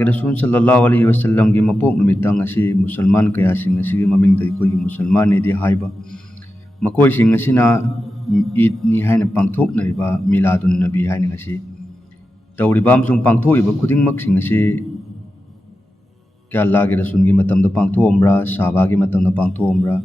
Rasul sallallahu alaihi wasallam gi mapok numitang asi musulman kaya sing asi maming dai ko gi musulman ne di haiba makoi sing asi na id ni haina pangthok na riba miladun nabi haina asi tawriba amsung pangthok iba khuding mak sing asi kya Allah gi rasul gi matam da pangthok omra sahaba gi matam da pangthok omra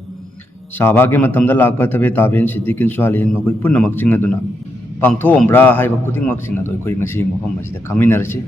sahaba gi matam da lakpa tabe tabin siddiqin swalihin makoi punna mak sing aduna pangthok omra haiba khuding mak sing adoi koi ngasi mafam masida khaminarsi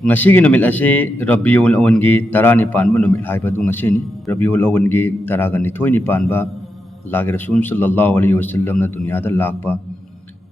ngasi numit ase Rabiul Awal gi tarani panba numit haiba du ngasi ni Rabiul Awal gi taraga ni thoi ni panba lagi Rasul sallallahu alaihi wasallam na dunia da lakpa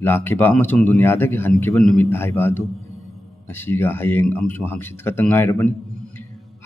lakiba amasung dunia da gi hankiba numit haiba du ngasi ga hayeng amsung hangsit katangai rabani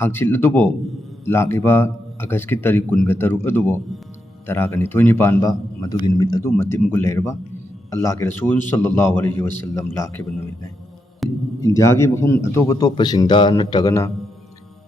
hangsit ladubo lakiba agas ki tari kun ga taruk adubo taraga ni thoi ni panba madugi numit adu matim gul leirba Allah gi Rasul sallallahu alaihi wasallam lakiba numit nai India की मफम अतोप अतोप सिंगदा नट्रगना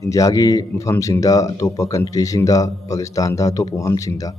India की मफम सिंगदा अतोप country सिंगदा Pakistan दा अतोप मफम सिंगदा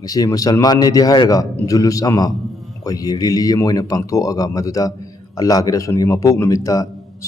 ngasi musalman ne di hairaga julus ama koi gi rili moina pangtho aga maduda Allah gi rasul gi mapok numita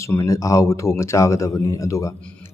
sumena ahaw thonga chaga dabani aduga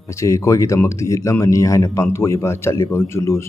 ngasi koi gi tamakti itlamani haina pangtho iba chatliba julus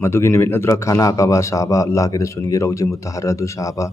madugi nimit adura khana ka ba sahaba Allah gi rasul gi rawji mutaharradu sahaba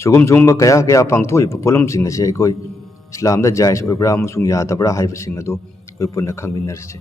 sugum jumba kaya kaya pangtho iba polam sing ngasi koi Islam da jais oibra musung ya tabra haiba sing ado koi punna khangminarse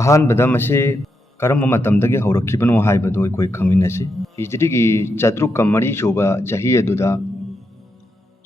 ahan bada mase karam matam dagi haurakibano haiba do koi khangminase hijri gi chatruk kamari choba jahi aduda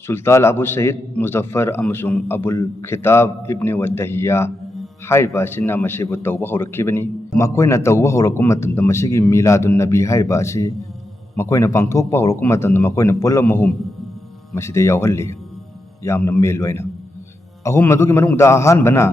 sultan abu sayyid muzaffar amusung abul khitab ibn wadahiya haiba sinna mase bo tawba haurakibani makoina tawba haurakum matam da mase gi miladun nabi haiba asi makoina pangthok pa haurakum matam da makoina polam mahum maside yawhalli yamna melwaina ahum madugi manung da ahan bana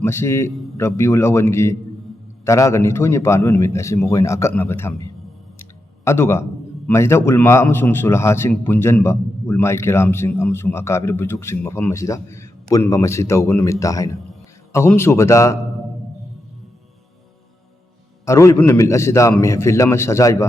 masi Rabiul Awal gi taraga ni thoi ni panwan mit asi mogoina akakna bathami aduga majda ulma amusung sulha sing punjanba ulma kiram sing amusung akabir bujuk sing mafam masida punba masi tawgun mit ta haina ahum subada aroi bun mil asida mehfil lama sajaiba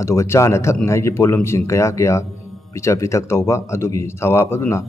aduga chana thak ngai gi polom sing kaya kaya picha pitak tawba adugi thawab aduna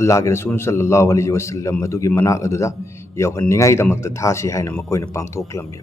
Allah gi Rasul sallallahu alaihi wasallam madugi manak aduda yawhanningai damakta thasi haina makoina pangthoklammi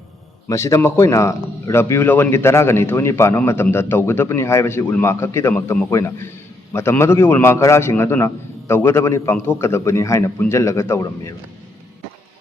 masida makoina Rabiul Awal gi taraga ni thoni pano matamda tawgadabani haibasi ulma khakki damakta makoina matam madugi ulma khara sing aduna tawgadabani pangthokadabani haina punjallaga tawrammi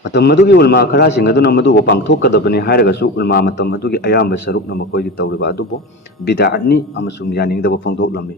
matam madugi ulma khara sing aduna madugo pangthokadabani hairaga su ulma matam madugi ayamba sarukna makoigi tawriba adubo bid'atni amasum yaningdaba phangthoklammi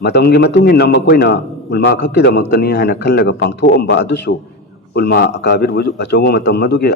matamgi matungin na makoina ulma khakki damaktani haina khallaga pangthoamba adusu ulma akabir bujuk achobo matam madugi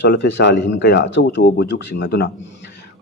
salfe salihin kaya achow chow bujuk sing aduna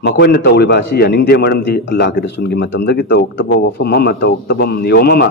makoina tawriba si yaningde maramdi Allah gi rasul gi matamdagi tawktaba wafam ma tawktabam niyomama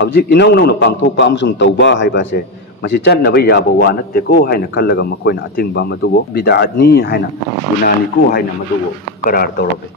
hawjik inaw na pangthokpa amsung tawba haiba se masi chatna ba yaba wa natte ko haina khallaga makoina atingba madugo bid'atni haina gunani ko haina madugo karar tawrabe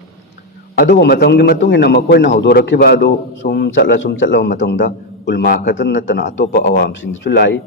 adugo matamgi matungina makoina hawdorakiba adu sum chatla matangda ulma khatan natana atopa awam sing sulai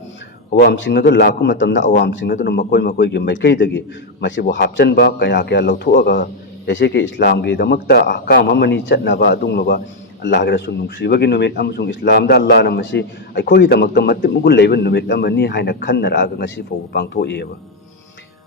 awam sing adu lakhu matamda awam sing adu makoi gi maikai dagi masibo hapchanba kaya kaya lawthuaga jese ke islam gi damakta ahkam amani chatna ba adungloba Allah gi rasul nungsiba gi numit amusung islam da Allah na masi aikoi gi damakta matim mugul leiba numit amani haina khannara ga ngasi fo pangtho eba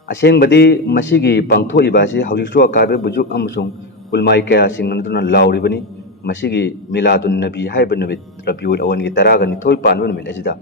aseng badi masigi pangtho ibasi hawjiksu akabe bujuk amusung ulmai kaya sing aduna lauribani masigi miladun nabi haiba numit Rabiul Awal gi taraga ni thoi panwa numit asida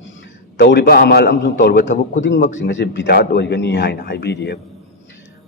tawriba amal amsung tawriba thabuk khuding mak sing ase bidat oigani haina haibiri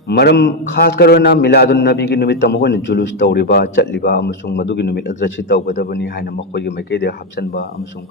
maram khas karona miladun nabi gi numit tamohon julus tawriba chatliba amusung madugi numit adrachi tawgadabani haina makoi gi maike de hapsanba amusung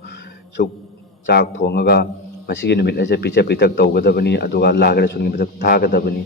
suk chak thongaga masigi numit ase picha pitak tawgadabani aduga lagra sungi bitak thagadabani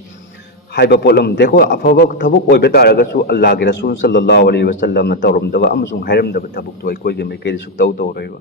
haiba polam dekho afaba thabuk oibe taragasu Allah gi Rasul sallallahu alaihi wasallam na tawramdaba amusung hairamdaba thabuk toy koi gi maike de suk taw tawraiba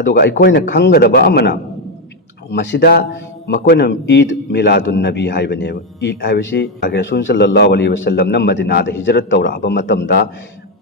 aduga aikoina khangadaba amana masida makoina Eid miladun nabi haibaneba Eid haibasi agi Rasul sallallahu alaihi wasallam na Madina da hijrat tawra aba matamda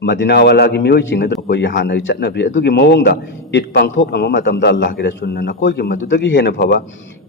Madina wala gi mioi ching adu koi hana chatnabi adugi mawongda Eid pangthok ama matamda Allah gi Rasul na koi gi madudagi hena phaba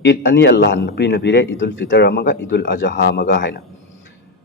Eid ani Allah nabi nabire Idul Fitr amaga Idul Adha amaga haina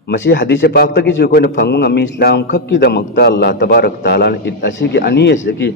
masi hadise pak tagi ju koina phangung ami Islam khakki damakta Allah tabarak taala Eid asigi ani asigi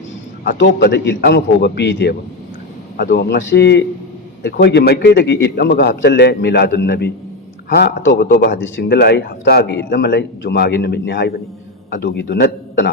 atopada Eid ama phoba pi deba ado ngasi ꯑꯩꯈꯣꯏꯒꯤ ꯃꯥꯏꯀꯩꯗꯒꯤ it ꯑꯃꯒ ꯍꯥꯞꯆꯜꯂꯦ ꯃꯤꯂꯥꯗꯨꯟ ꯅꯕꯤ ꯍꯥ ꯑꯇꯣꯞ ꯑꯇꯣꯞꯄ ꯍꯗꯤꯁꯁꯤꯡꯗ ꯂꯥꯛꯏ ꯍꯞꯇꯥꯒꯤ it ꯑꯃ ꯂꯩ ꯖꯨꯃꯥꯒꯤ ꯅꯨꯃꯤꯠꯅꯤ ꯍꯥꯏꯕꯅꯤ ꯑꯗꯨꯒꯤꯗꯨ ꯅꯠꯇꯅ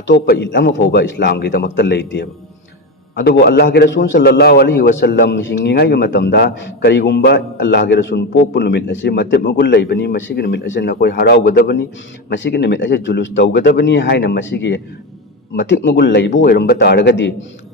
ꯑꯇꯣꯞꯄ ꯏꯠ ꯑꯃ ꯐꯥꯎꯕ ꯏꯁꯂꯥꯝꯒꯤꯗꯃꯛꯇ ꯂꯩꯇꯦꯕ ꯑꯗꯨꯕꯨ ꯑꯜलाꯍꯒꯤ ꯔꯁꯨꯜ ꯁꯜꯂꯜꯂꯥꯍु ꯑꯂꯩꯍꯤ ꯋꯁꯜꯂꯝ ꯍꯤꯡꯂꯤꯉꯩꯒꯤ ꯃꯇꯝꯗ ꯀꯔꯤꯒꯨꯝꯕ ꯑꯜलाꯍꯒꯤ ꯔꯁꯨꯜ ꯄꯣꯛꯄ ꯅꯨꯃꯤꯠ ꯑꯁꯤ ꯃꯇꯤꯛ ꯃꯒꯨꯟ ꯂꯩꯕꯅꯤ ꯃꯁꯤꯒꯤ ꯅꯨꯃꯤꯠ ꯑꯁꯤ ꯅꯈꯣꯏ ꯍꯔꯥꯎꯒꯗꯕꯅꯤ ꯃꯁꯤꯒꯤ ꯅꯨꯃꯤꯠ ꯑꯁꯤ ꯖꯨꯂꯨꯁ ꯇꯧꯒꯗꯕꯅꯤ ꯍꯥꯏꯅ ꯃꯁꯤꯒꯤ ꯃꯇꯤꯛ ꯃꯒꯨꯟ ꯂꯩꯕ ꯑꯣꯏꯔꯝꯕ ꯇꯥꯔꯒꯗꯤ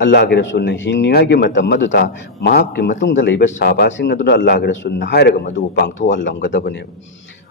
ꯑꯜलाꯍꯒꯤ ꯔꯁꯨꯜꯅ ꯍꯤꯡꯂꯤꯉꯩꯒꯤ ꯃꯇꯝ ꯑꯗꯨꯗ ꯃꯍꯥꯛꯀꯤ ꯃꯇꯨꯡꯗ ꯂꯩꯕ ꯁꯥꯕꯥꯁꯤꯡ ꯑꯗꯨꯅ ꯑꯜलाꯍꯒꯤ ꯔꯁꯨꯜꯅ ꯍꯥꯏꯔꯒ ꯃꯗꯨꯕꯨ ꯄꯥꯡꯊꯣꯛꯍꯜꯂꯝꯒꯗꯕꯅꯦꯕ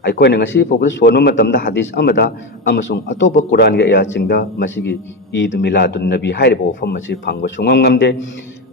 ꯑꯩꯈꯣꯏꯅ ꯉꯁꯤ ꯐꯥꯎꯕꯗ ꯁꯣꯟꯕ ꯃꯇꯝꯗ ꯍꯗꯤꯁ ꯑꯃꯗ ꯑꯃꯁꯨꯡ ꯑꯇꯣꯞꯄ ꯀꯨꯔꯥꯟꯒꯤ ꯑꯌꯥꯁꯤꯡꯗ ꯃꯁꯤꯒꯤ ꯏꯗ ꯃꯤꯂꯥꯗꯨꯟ ꯅꯕꯤ ꯍꯥꯏꯔꯤꯕ ꯋꯥꯐꯝ ꯑꯁꯤ ꯐꯪꯕ ꯁꯨꯡꯉꯝ ꯉꯝꯗꯦ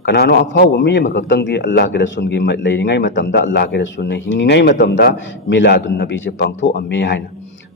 ꯀꯅꯥꯅꯣ ꯑꯐꯥꯎꯕ ꯃꯤ ꯑꯃꯈꯛꯇꯪꯗꯤ ꯑꯜलाꯍꯒꯤ ꯔꯁꯨꯜꯒꯤ ꯂꯩꯔꯤꯉꯩ ꯃꯇꯝꯗ ꯑꯜलाꯍꯒꯤ ꯔꯁꯨꯜꯅ ꯍꯤꯡꯂꯤꯉꯩ ꯃꯇꯝꯗ ꯃꯤꯂꯥꯗꯨꯟ ꯅꯕꯤꯁꯦ ꯄꯥꯡꯊꯣꯛꯑꯝꯃꯦ ꯍꯥꯏꯅ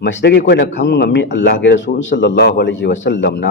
ꯃꯁꯤꯗꯒꯤ ꯑꯩꯈꯣꯏꯅ ꯈꯪꯕ ꯉꯝꯃꯤ ꯑꯜलाꯍꯒꯤ ꯔꯁꯨꯜ ꯁꯜꯂꯜꯂꯥꯍु ꯑꯂꯩꯍꯤ ꯋꯁꯜꯂꯝꯅ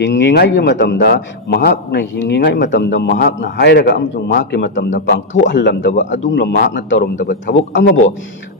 ꯍꯤꯡꯂꯤꯉꯩꯒꯤ ꯃꯇꯝꯗ ꯃꯍꯥꯛꯅ ꯍꯤꯡꯂꯤꯉꯩ ꯃꯇꯝꯗ ꯃꯍꯥꯛꯅ ꯍꯥꯏꯔꯒ ꯑꯃꯁꯨꯡ ꯃꯍꯥꯛꯀꯤ ꯃꯇꯝꯗ ꯄꯥꯡꯊꯣꯛꯍꯜꯂꯝꯗꯕ ꯑꯗꯨꯝꯅ ꯃꯍꯥꯛꯅ ꯇꯧꯔꯝꯗꯕ ꯊꯕꯛ ꯑꯃꯕꯨ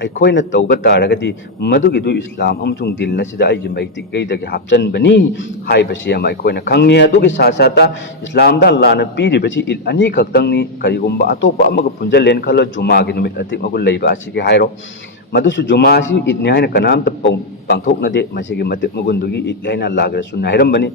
ꯑꯩꯈꯣꯏꯅ ꯇꯧꯕ ꯇꯥꯔꯒꯗꯤ ꯃꯗꯨꯒꯤꯗꯨ ꯏꯁꯂꯥꯝ ꯑꯃꯁꯨꯡ ꯗꯤꯟ ꯑꯁꯤꯗ ꯑꯩꯒꯤ ꯃꯩꯇꯩꯗꯒꯤ ꯍꯥꯞꯆꯟꯕꯅꯤ ꯍꯥꯏꯕꯁꯤ ꯑꯃ ꯑꯩꯈꯣꯏꯅ ꯈꯪꯉꯤ ꯑꯗꯨꯒꯤ ꯁꯥꯊ ꯁꯥꯊ ꯏꯁꯂꯥꯝꯗ ꯑꯜलाꯍꯅ ꯄꯤꯔꯤꯕꯁꯤ ꯏꯠ ꯑꯅꯤ ꯈꯛꯇꯪꯅꯤ ꯀꯔꯤꯒꯨꯝꯕ ꯑꯇꯣꯞꯄ ꯑꯃꯒ ꯄꯨꯟꯖꯜꯂꯦꯅ ꯈꯜꯂꯣ ꯖꯨꯃꯥꯒꯤ ꯅꯨꯃꯤꯠ ꯑꯇꯤꯛ ꯃꯒꯨꯟ ꯂꯩꯕ ꯑꯁꯤꯒꯤ ꯍꯥꯏꯔꯣ ꯃꯗꯨꯁꯨ ꯖꯨꯃꯥ ꯑꯁꯤ ꯏꯠꯅꯤ ꯍꯥꯏꯅ ꯀꯅꯥꯝꯇ ꯄꯥꯡꯊꯣꯛꯅꯗꯦ ꯃꯁꯤꯒꯤ ꯃꯇꯤꯛ ꯃꯒꯨꯟꯗꯨꯒꯤ ꯏꯠ ꯍꯥꯏꯅ ꯑꯜलाꯍꯒꯤ ꯔꯁꯨꯜꯅ ꯍꯥꯏꯔꯝꯕꯅꯤ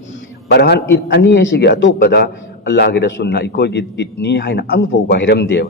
ꯕꯔꯍꯥꯟ ꯏꯠ ꯑꯅꯤ ꯑꯁꯤꯒꯤ ꯑꯇꯣꯞꯄꯗ ꯑꯜलाꯍꯒꯤ ꯔꯁꯨꯜꯅ ꯑꯩꯈꯣꯏꯒꯤ ꯏꯠꯅꯤ ꯍꯥꯏꯅ ꯑꯃꯐꯥꯎꯕ ꯍꯥꯏꯔꯝꯗꯦꯕ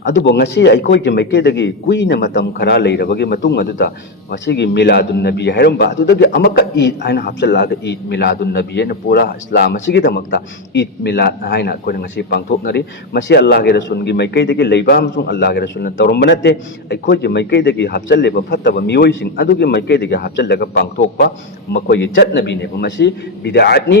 ꯑꯗꯨꯕꯨ ꯉꯁꯤ ꯑꯩꯈꯣꯏꯒꯤ ꯃꯥꯏꯀꯩꯗꯒꯤ ꯀꯨꯏꯅ ꯃꯇꯝ ꯈꯔ ꯂꯩꯔꯕꯒꯤ ꯃꯇꯨꯡ ꯑꯗꯨꯗ ꯃꯁꯤꯒꯤ ꯃꯤꯂꯥꯗꯨꯟ ꯅꯕꯤ ꯍꯥꯏꯔꯝꯕ ꯑꯗꯨꯗꯒꯤ ꯑꯃꯛꯀ ꯏꯠ ꯍꯥꯏꯅ ꯍꯥꯞꯆꯤꯜꯂꯛꯑꯒ ꯏꯠ ꯃꯤꯂꯥꯗꯨꯟ ꯅꯕꯤ ꯍꯥꯏꯅ ꯄꯨꯔꯥ ꯏꯁꯂꯥꯝ ꯑꯁꯤꯒꯤꯗꯃꯛꯇ ꯏꯠ ꯃꯤꯂꯥꯗ ꯍꯥꯏꯅ ꯑꯩꯈꯣꯏꯅ ꯉꯁꯤ ꯄꯥꯡꯊꯣꯛꯅꯔꯤ ꯃꯁꯤ ꯑꯜलाꯍꯒꯤ ꯔꯁꯨꯜꯒꯤ ꯃꯥꯏꯀꯩꯗꯒꯤ ꯂꯩꯕ ꯑꯃꯁꯨꯡ ꯑꯜलाꯍꯒꯤ ꯔꯁꯨꯜꯅ ꯇꯧꯔꯝꯕ ꯅꯠꯇꯦ ꯑꯩꯈꯣꯏꯒꯤ ꯃꯥꯏꯀꯩꯗꯒꯤ ꯍꯥꯞꯆꯜꯂꯤꯕ ꯐꯠꯇꯕ ꯃꯤꯑꯣꯏꯁꯤꯡ ꯑꯗꯨꯒꯤ ꯃꯥꯏꯀꯩꯗꯒꯤ ꯍꯥꯞꯆꯜꯂꯒ ꯄꯥꯡꯊꯣꯛꯄ ꯃꯈꯣꯏꯒꯤ ꯆꯠꯅꯕꯤꯅꯦꯕ ꯃꯁꯤ ꯕꯤꯗꯑꯠꯅꯤ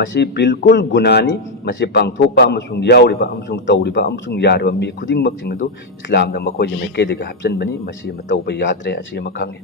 ꯃꯁꯤ ꯕꯤꯜꯀꯨꯜ ꯒꯨꯅꯥꯅꯤ ꯃꯁꯤ ꯄꯥꯡꯊꯣꯛꯄ ꯑꯃꯁꯨꯡ ꯌꯥꯎꯔꯤꯕ ꯑꯃꯁꯨꯡ ꯇꯧꯔꯤꯕ ꯑꯃꯁꯨꯡ ꯌꯥꯔꯤꯕ ꯃꯤ ꯈꯨꯗꯤꯡꯃꯛꯁꯤꯡ ꯑꯗꯨ ꯏꯁꯂꯥꯝꯗ ꯃꯈꯣꯏꯒꯤ ꯃꯥꯏꯀꯩꯗꯒꯤ ꯍꯥꯞꯆꯟꯕꯅꯤ ꯃꯁꯤ ꯑꯃ ꯇꯧꯕ ꯌꯥꯗ꯭ꯔꯦ ꯑꯁꯤ ꯑꯃ ꯈꯪꯉꯤ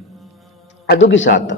ꯑꯗꯨꯒꯤ ꯁꯥꯠꯇ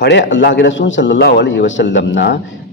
ꯐꯔꯦ ꯑल्लाहꯒꯤ रसूल सल्लल्लाहु अलैहि वसल्लमना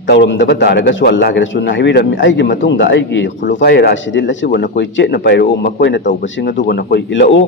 तौरमदबा तारगसु अल्लाहगि रसूलना हाइबिरमि अइगि मतुंगदा अइगि खुलुफाय राशिदिन असिबो नकोइ चेतना पाइरओ मकोइना तौबसिंग अदुबो नकोइ इलाओ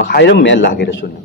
मखाइरममे अल्लाहगि रसूलना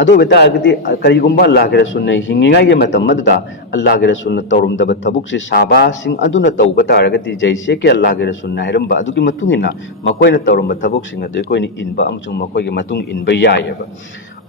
अदु बेतागदि करिगुंबा अल्लाहगि रसूलना हिंगिंगाइगि मतम मददा अल्लाहगि रसूलना तौरमदबा थबुकसि साबासिंग अदुना तौबा तारगदि जैसे के अल्लाहगि रसूलना हाइरमबा अदुगि मतुंगिना मकोइना तौरमबा थबुकसिंग अदु कोइनि इनबा अमसुंग मकोइगि मतुंग इनबा यायबा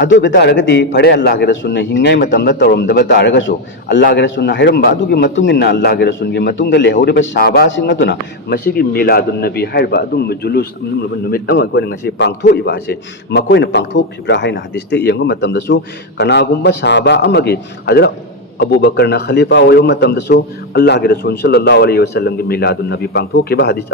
अदु बेतारगदि फरे अल्लाहगि रसूलना हिंगाइ मतमदा तौरमदबा तारगसु अल्लाहगि रसूलना हाइरमबा अदुगि मतुंगिना अल्लाहगि रसूलगि मतुंगदा लेहौरिबा साबासिंग अदुना मसिगि मिलादुन नबी हाइरबा अदुम जुलूस अमनुबा नुमित अमा कोइना ngasi पांगथोइबा असे मकोइना पांगथोखिब्रा हाइना हदीसते यंगो मतमदसु कनागुंबा साबा अमगि हजरत अबू बकर खलीफा ओयो मतमदसु अल्लाह के रसूल सल्लल्लाहु अलैहि वसल्लम के मिलादुन नबी पांगथोखिबा हदीस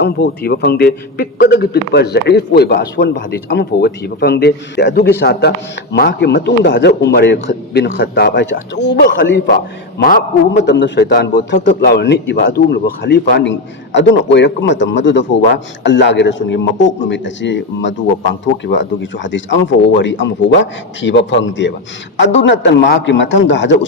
अमफो थीबा फंगदे पिक्पदगि पिक्पा जईफ ओइबा असोनबा हदीस अमफो थीबा फंगदे अदुगि साता मा के मतुंगदा हजरत उमर बिन खत्ताब आइचा अचूबा खलीफा मा उबा मतमदा शैतान बो थक थक लावनी इबा अदुमलबा खलीफा निंग अदुना ओइरक मतम मदुदा फोबा अल्लाह के रसूल के मपोक नुमित असि मदुवा पांगथोखिबा अदुगि सु हदीस अमफो वरी अमफोबा थीबा फंगदेबा अदुना तन मा के मथंगदा हजरत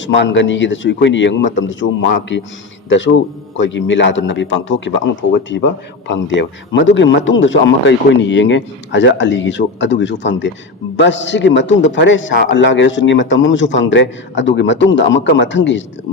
उस्मान गनी गी दसु इकोइनि यंग मतमदसु मा के दसु कोइगी मिलादुन नबी पांगथोखिबा अमफोबा थीबा फंगदेबा मदुगि मतुंगदसु अमका इकोइनि येंगे हजरत अली गिसु अदुगिसु फंगदे बस सिगी मतुंगदा फरे सा अल्लाह के रसूल गी मतम अमसु फंगद्रे अदुगी मतुंगदा अमका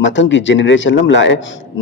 मथंगी जेनेरेशन लम लाए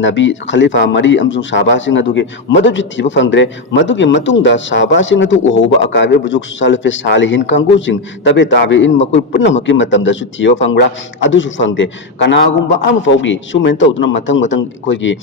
नबी खलीफा मरी अमसुंग साहबासिंग अदुगी मदुजु थीबा फंगद्रे मदुगी मतुंगदा साहबासिंग अदु उहोबा अकाबे बुजुक सलफे सालिहिन कांगुसिंग तबे ताबेइन मकोइ पुनमकी मतमदसु थीबा फंगब्रा अदुसु फंगदे कनागुंबा अमफौगी सुमेन तौदुना मथंग मथंग कोइगी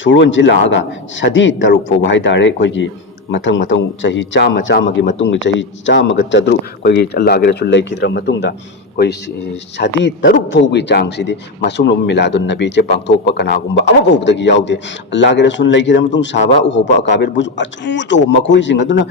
सुरोनसि लागा सदी तरुक फौबा हाइतारे कोइगी मथंग मथंग चाही चामा चामगी मतुंग चाही चामगा चद्रु कोइगी अल्लाहगि रसूल लैखिद्रा मतुंगदा कोइ सदी तरुक फौगी चांगसिदि मसुमलो मिलादुन नबी चे पांगथोकपा कनागुंबा अमा फौबदगी याउदे अल्लाहगि रसूल लैखिद्रा मतुंग साबा उहोबा अकाबिर बुजु अचुचो मखोइसिंग अदुना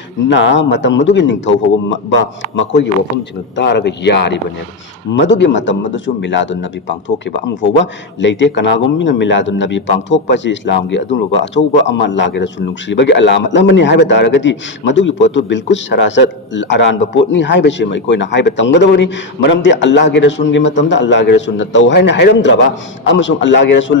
ना मतम मदुगी निंगथौ फौबा मखोइगी वफमसिंग तारगा यारिबनेबा मदुगी मतम मदुसु मिलादुन नबी पांगथोखिबा अमा फौबा लैते कनागुंबिना मिलादुन नबी पांगथोकपासि इस्लामगी अदुलुबा अचौबा अमा अल्लाहगि रसूल नुंगसिबगी अलामत लमनि हाइबा तारगदि मदुगी पोतु बिल्कुल सरासत अरानबा पोतनि हाइबसिम अइकोइना हाइबा तंगदबनि मरम मरमदे अल्लाह के रसूल की मतमदा अल्लाह के रसूल न तौ हाइना हाइरमद्रबा अमसुंग अल्लाह के रसूल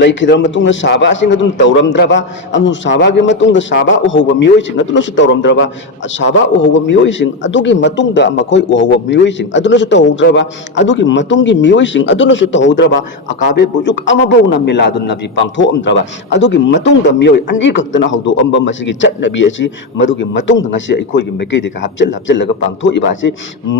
लैखिदर मतुंग साबा सिंग अदुम तौरमद्रबा अमु साबा के मतुंग साबा उहौबा मियोय सिंग अदुनसु तौरमद्रबा साबा उहौबा मियोय सिंग अदुगी मतुंगदा मखोय उहौबा मियोय सिंग अदुनसु तौहौद्रबा अदुगी मतुंगी मियोय सिंग अदुनसु तौहौद्रबा अकाबे बुजुक अमबौना मिलादुन नबी पांगथोअमद्रबा अदुगी मतुंगदा मियोय अनरी खक्तना हौदो अम्बा मसिगी चटनबी असि मदुगी मतुंगदा ngasi अखोयगी मैकेदी का हपचल पांगथोइबा असि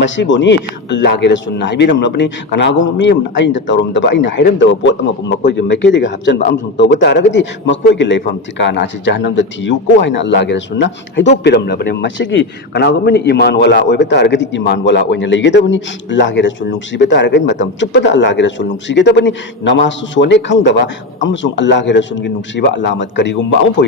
मसिबोनी अल्लाह के रसूल ना हाइबिरमलबनी कनागुम मी अइना तौरमदबा अइना हाइरमदबा पोट अमबु मखोयगी मैकेदी का हपचनबा अमसुंग तौबा तारगदी मखोयगी लेफम ठिकाना असि जहन्नमदा थियु को हाइना अल्लाह के रसूल ना हाइदोक पिरमलबनी मसिगी कनागुमनी ईमान वाला ओइबा तारगदी ईमान वाला ओइना लेगेदबनी अल्लाह के रसूल नुंसीबा तारगदी मतम चुप्पदा अल्लाह के रसूल नुंसीगेदबनी नमाज सोने खंगदबा अमसुंग अल्लाह के रसूल की नुंसीबा अलामत करिगुम्बा अमफो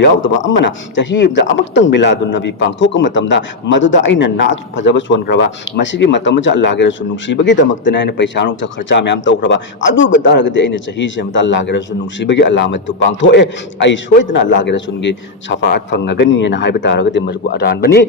यावदबा अमना चाहिबदा अमक्तंग मिलादुन नबी पांगथोक मतमदा मदुदा अइना ना फजबा सोनग्रबा मसिगी मतमजा अल्लाह के रसूल नुंसीबगी दमक्तना अइना पैसा नुंचा खर्चा म्याम तौग्रबा अदु बतारगदी अइना चाही सेमदा अल्लाह के रसूल नुंसीबगी अलामत तु पांगथोए आई सोइदना अल्लाह के रसूल की सफाअत फंगगनी ना हाइबा तारगदी मजबु अरानबनी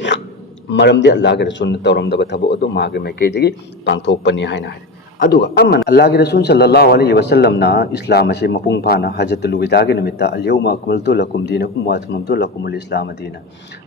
मरमदे अल्लाह के रसूल तौरमदबा थबो अदु मागे मैकेदगी पांगथोकपनी हाइना हाइ अदुगा अमन अल्लाह के रसूल सल्लल्लाहु अलैहि वसल्लम ना इस्लाम असे मपुंग फाना हजतुल विदा के निमित्त अल्यौमा अक्मलतु लकुम दीनकुम व अतममतु लकुमुल इस्लाम दीना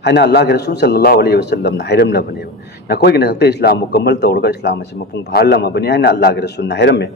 हाइना अल्लाह के रसूल सल्लल्लाहु अलैहि वसल्लम ना हाइरमलबने नकोय के नखते इस्लाम मुकम्मल तौरगा इस्लाम असे मपुंग फालमबने हाइना अल्लाह के रसूल ना हाइरमे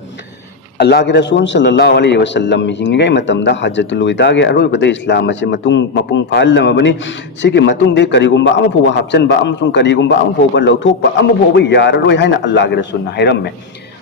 अल्लाह के रसूल सल्लल्लाहु अलैहि वसल्लम हिंगे मतमदा हजतुल विदा के अरोइबदे इस्लाम असे मपुंग फालमबने सिगे मतुंग दे करिगुम्बा अमफोबा हपचनबा अमसुंग करिगुम्बा अमफोबा लौथोकबा अमफोबा याररोय हाइना अल्लाह के रसूल ना हाइरमे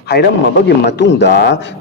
हाइरमबगी मतुंगदा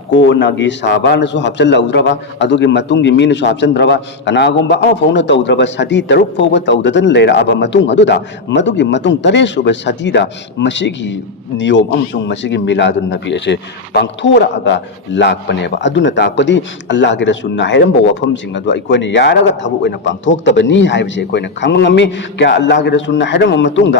कोनागी साबानसु हपचलौद्रबा अदुगी मतुंगी मीनसु हपचंद्रबा कनागुम्बा अमफौना तौद्रबा सदी तरुक फौबा तौददन लेराबा मतुंग अदुदा मदुगी मतुंग तरेसुबा सदीदा मसिगी नियम अमसुंग मसिगी मिलादुन नबी असे पांगथोरागा लाकपनेबा अदुना ताकपदी अल्लाह के रसूलना हाइरमबा वफमसिंग अदु अइखोयने यारागा थबु ओइना पांगथोक्तबनी हाइबसे अइखोयने खंगमंगमी क्या अल्लाह के रसूलना हाइरम मतुंगदा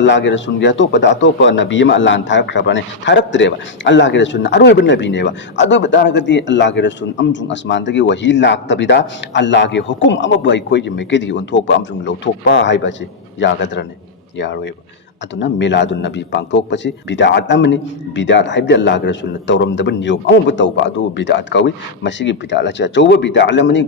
अल्लाह के रसूलगी अतोपदा अतोप नबी अमा अल्लाह थारखरबने थारक्तरेबा अल्लाह के रसूल अरोइब नबीनेबा अदु बतारगदी अल्लाह के रसूल अमसुंग असमानदगी वही लाक्तबिदा अल्लाह के हुकुम अमबा अइखोयगी मैकेदी ओंथोकपा अमसुंग लौथोकपा हाइबासे यागद्रने यारोइबा अदुना मिलादुन नबी पांगथोकपसी बिदअत अमनी बिदअत हाइबदि अल्लाह के रसूल तौरमदब नियम अमबा तौबा अदु बिदअत कवि मसिगी बिदअत अचे अचौबा बिदअत अमनी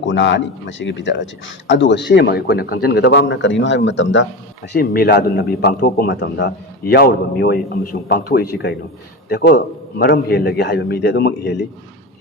गुनानी मसिगी बिदअत अचे अदुगा सेमा अइखोयना खंजनगदबा अमना करिनो हाइबा मतमदा मसि मिलादुन नबी पांगथोकपा मतमदा याउरबा मियोय अमसुंग पांगथोइसि कइनो देखो मरम हेलगे हाइबा मीदे अदुमक हेली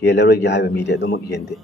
हेलरोइगे हाइबा मीदे अदुमक हेंदे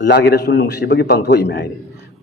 अल्लाह के रसूल नुंसीबगी पांगथोइमे हाइरे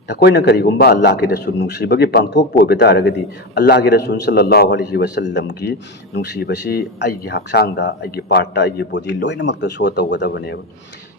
नकोयना करिगुम्बा अल्लाह के रसूल नुंसीबगी पांगथोकपा ओइबा तारगदी अल्लाह के रसूल सल्लल्लाहु अलैहि वसल्लम की नुंसीबसी आइगी हक्सांगदा आइगी पार्टता आइगी बॉडी लोइनमक्ता शो तौगदबनेबा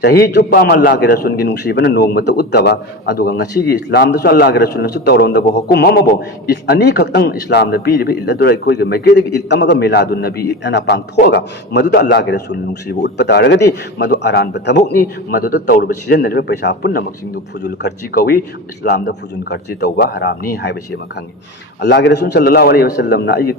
चाही चुप्पा अल्लाह के रसूल की नुंसीबना नोंगमता उत्तबा अदुगा ngasiगी इस्लाम दसु अल्लाह के रसूल नसु तौरमदबो हुकुम अमबो इस अनी खक्तंग इस्लाम द पीरिबे इल्लादुरा इखोयगे मैकेदगी इल अमगा मिलादुन नबी अना पांगथोगा मदुदा अल्लाह के रसूल नुंसीबो उत्पतारगदी मदु अरानबा थबुकनी मदुदा तौरबा सिजननरिबे पैसा पुन्नमक्सिंगदु फुजुल खर्ची कवि इस्लाम द फुजुल खर्ची तौबा हरामनी हाइबसे मखंगे अल्लाह के रसूल सल्लल्लाहु अलैहि वसल्लम ना आई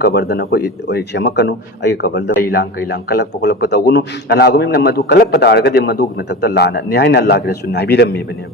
कबरदना को ओइ छेमकनु आई कबरदा कैलांग कलक पकोलक पतगुनु कनागुमिन मदु कलक पतारगदी मदु मतकता लाना निहायना अल्लाह के रसूल नाइबिरम्मीबने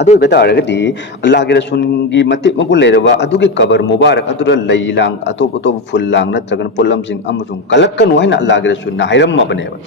अदु बेतारगदी अल्लाह के रसूल की मतिक मगु लेरबा अदुगे कबर मुबारक अदुरा लैलांग अतोप अतोप फुल्लांग नत्रगन पोलमसिंग अमसुंग कलक्कनु हाइना अल्लाह के रसूल ना हाइरम्मबनेबा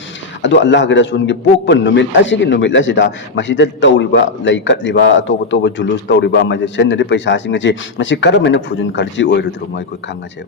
अदु अल्लाह के रसूल की पोकपा नुमित असिगी नुमित असिदा मसिदा तौरिबा लैकटलिबा अतोप अतोप जुलूस तौरिबा मजे सेनरि पैसा सिंगजे मसि करमेना फुजुन खर्ची ओइरुद्रो मोइको खंगसे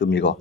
चुमिगो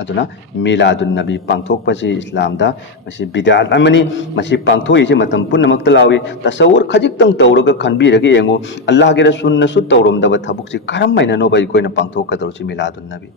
अदुना मिलादुन नबी पांगथोकपसी इस्लाम दा मसि बिदअत अमनी मसि पांगथोइसे मतम पुन्नमक्ता लावी तसव्वुर खजिक्तंग तौरगा खनबिरगे येंगो अल्लाह के रसूल नसु तौरमदबा थबुकसि करमैना नोबा इकोइना पांगथोकदरोसि मिलादुन नबी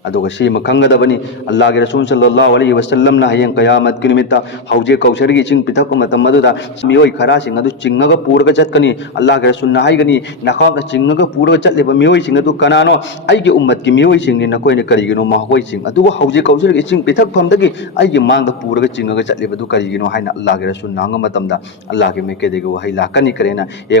अदुगा सीमा खंगदबनी अल्लाह के रसूल सल्लल्लाहु अलैहि वसल्लम ना हयंग कयामत की निमित्त हौजे कौशरगी चिंग पिथक मतम मदुदा मियोय खरा सिंग अदु चिंगगा पूरगा चतकनी अल्लाह के रसूल ना हाइगनी नखाक चिंगगा पूरगा चतलेबा मियोय सिंग अदु कनानो आइगे उम्मत की मियोय सिंग नि नकोइने करिगिनो माहोय सिंग अदु हौजे कौशरगी चिंग पिथक फमदगी आइगे मांगदा पूरगा चिंगगा चतलेबा दु करिगिनो हाइना अल्लाह के रसूल नांग मतमदा अल्लाह के मेकेदेगे वहाई लाकनी करेना ए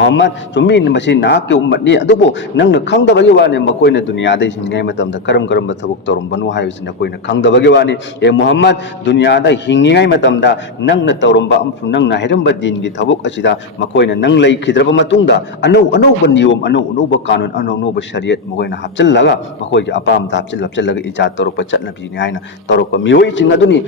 मोहम्मद सुमी मसि ना के उम्मत नि अदुबो नंग खंगदबगी वाने मकोइने दुनिया दे हिंगे मतमदा करम करम थबक तौरम्बनु हाइबसिन अखोइना खंगदबगे वानी ए मोहम्मद दुनिया दा हिंगिंगाई मतमदा नंगना तौरम्बा अमसु नंगना हेरम्बा दिन की थबक असिदा मखोइना नंग लई खिद्रबा मतुंगदा अनौ अनौबा नियम अनौ अनौबा कानून अनौ अनौबा शरीयत मखोइना हापचल्लगा मखोइगी अपामदा हापचल्लगा इजा तौरप चटनबीनि हाइना तौरप मियोइसिंग अदुनी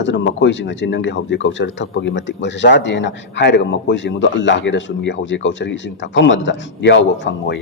अदुना मखोइसिंग अचि नंगे हौजे कौचर थकपगी मतिक मसासादेना हाइरगा मखोइसिंग दो अल्लाह के रसूलगी हौजे कौचर इसिंग थकफम अदुदा यावबा फंगोइ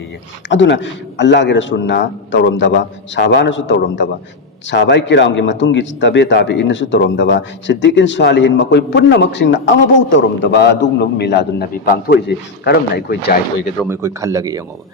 अदुना अल्लाह के रसूलना तौरमदबा साबानासु तौरमदबा साबाई किराम की मतुंगी तबे ताबे इनसु तौरमदबा सिद्दीकिन सालिहिन मकोई पुन्नमक्सिंगना अमबौ तौरमदबा दुगनो मिलादुन नबी पांगथोइसे करमना अखोइ जाय होइगद्रो मखोइ खल्लगे यंगोबा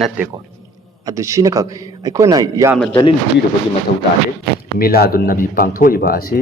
नत्तेको अदु सिनखक अखोइना यामना दलिल पीरबगी मथौ तादे मिलादुन नबी पांगथोइबा असे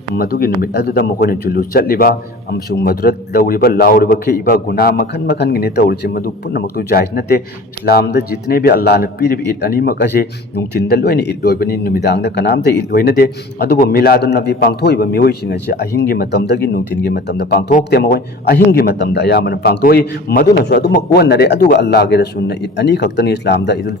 मदुगी नुमित अदुदा मखोइना जुलूस चटलिबा अमसुंग मदुरत दौरिबा लाउरिबा खेइबा गुना मखन मखन गिने तौरिसे मदु पुन्नमक्तु जायस नते इस्लाम द जितने भी अल्लाह ने पीरिब ईद अनिमक असे नुंगथिन द लोइने ईद लोइबनि नुमिदांग द कनाम द ईद लोइनते अदुबो मिलादुन नबी पांगथोइबा मियोइसिंग असे अहिंगी मतमदगी नुंगथिनगी मतमदा पांगथोकते मखोइ अहिंगी मतमदा यामन पांगथोइ मदुनसु अदुमक ओनरे अदुगा अल्लाह के रसूलना ईद अनि खक्तनी इस्लाम द ईदुल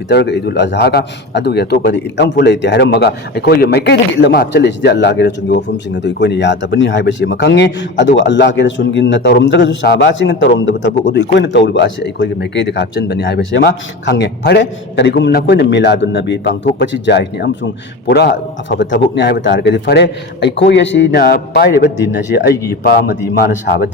फितर ग ईदुल अजहा का अदुगे अतोपदि ईद अमफु लेते हाइरमगा अखोइगे मैकैदगी इलमा हपचलेसिदि अल्लाह के रसूलगी वफमसिंग अदु अखोइने यादबनि हाइबसि मखंगे अदुगा अल्लाह के रसूलगी न तौरमद्रगसु साबासिंग तौरमदब थबक अदु अखोइने तौरिबा असे अखोइगे मैकैदगी हपचनबनि हाइबसि मा खंगे फरे करिगुम नखोइने मिलादुन नबी पांगथोकपसि जायसनि अमसुंग पुरा अफब थबकनि हाइब तारगदि फरे अखोइ असिना पाइरेबा दिन असे अइगी इपा अमदि इमाना साबा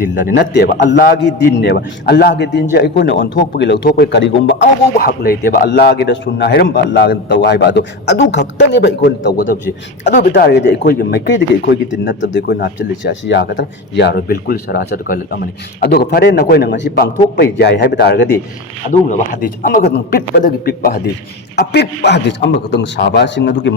दिल्लनि नत्तेबा अल्लाह की दिन नेबा अल्लाह के दिन जे अखोइने ओंथोकपगि लौथोकपै करिगुम अबो हक लेतेबा अल्लाह के रसूलना हाइरमबा अल्लाह के तौ हाइबा अदु खक्तनेबा अखोइने तौगदबसि अदु बितारगदि अखोइगे मैकैदगी अखोइगे दिन नत्तबदि अखोइने हपचलिसि असे यागदर यारो बिल्कुल सरासर गलत अमनि अदुगा फरे नखोइना ngasi पांगथोकपै जाय हाइब तारगदि अदुगलबा हदीस अमगदं पिकपदगी पिकपा हदीस अपिकपा हदीस अमगदं साबासिंग अदुगी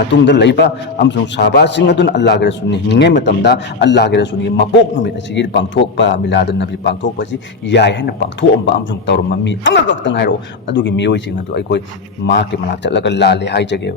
मतुंगदा लैबा अमसुं साबासिंग अदुन अल्लाह के रसूलनि हिंगे मतमदा अल्लाह के रसूलनि मपोक नुमित असिगी पांगथोकपा मिलादुन नबी पांगथोकपसि याय हाइना पांगथोकअम्बा अमसुं तौरममी अमगदं हाइरो अदुगी मियोइसिंग अदु अखोइ मा के मनाक चलगा लाले हाइजगे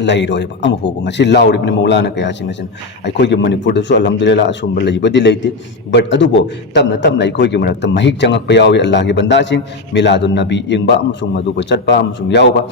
लैरोइबा अमफोबो ngasi लाउरिबनि मौलाना कयासिंगसिन अखोइगे मणिपुरदसु अल्हम्दुलिल्लाह असुंबा लैबदि लैते बट अदुबो तमना तमना अखोइगे मरक्ता महिक चंगकपा यावी अल्लाह के बंदासिंग मिलादुन नबी इंगबा अमसुंग मदुबो चटपा अमसुंग यावबा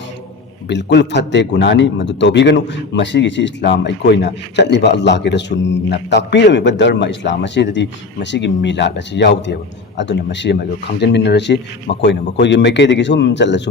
बिल्कुल फत्ते गुनानी मदु तौबिगनु मसीगिसी इस्लाम अखोइना चटलिबा अल्लाह के रसूलना ताकपीरमिबा धर्म इस्लाम असिदि मसीगी मिलाद असी यावदेबा अदुना मसी मगो खंजनमिनरसि मखोइना मखोइगे मैकैदगी सुम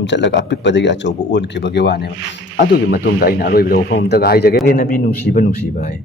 चलगा अपिकपदगी अचौबो ओनखिबगे वानेबा अदुगी मतुंगदा आइना अरोइबदा वफमदगा हाइजगे नबी नुसीबा है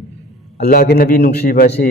अल्लाह के नबी नुसीबा से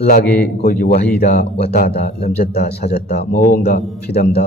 अल्लाह के कोई वहीदा वतादा लमजत्ता सजत्ता मओंगदा फिदमदा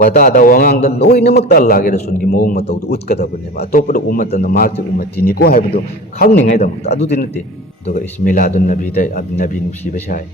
वतादा वांगांगदा लोइनमक्ता अल्लाह के रसूल की मओंग मतौदो उतकदबनेबा अतोपदा उम्मतना मार्चे उम्मतीनिको हाइबदो खंगनिंगाइदमक्ता अदुदि नते दुगा इस मिलादुन नबीदा नबी नुसीबा साइ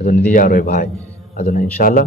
अदुनदि यारोइ भाई अदुना इंशाअल्लाह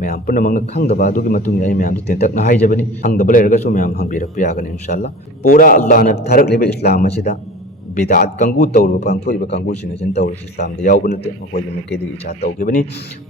मैम पुनमंग खंगदबा अदुगी मतुंग आई मैम तेंतकना हाइजबनी खंगदबा लेरगसु मैम हंगबिरप यागन इंशाअल्लाह पूरा अल्लाह ने थारकलिबा इस्लाम असिदा बिदात कंगू तौर पांगथोइबा कंगू सिंगसिन तौर इस्लाम दे यावबो नते मखोइगे मैकैदगी इचा तौगिबनी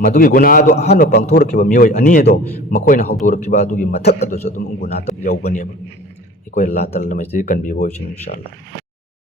मदुगी गुनादो अहन पांगथोरखिबा मियोइ अनि एदो मखोइना हौदोरखिबा अदुगी मथक अदुसु अदुम गुना तक यावबनेबा इकोइ अल्लाह ताला मस्जिद कनबिबो इंशाअल्लाह।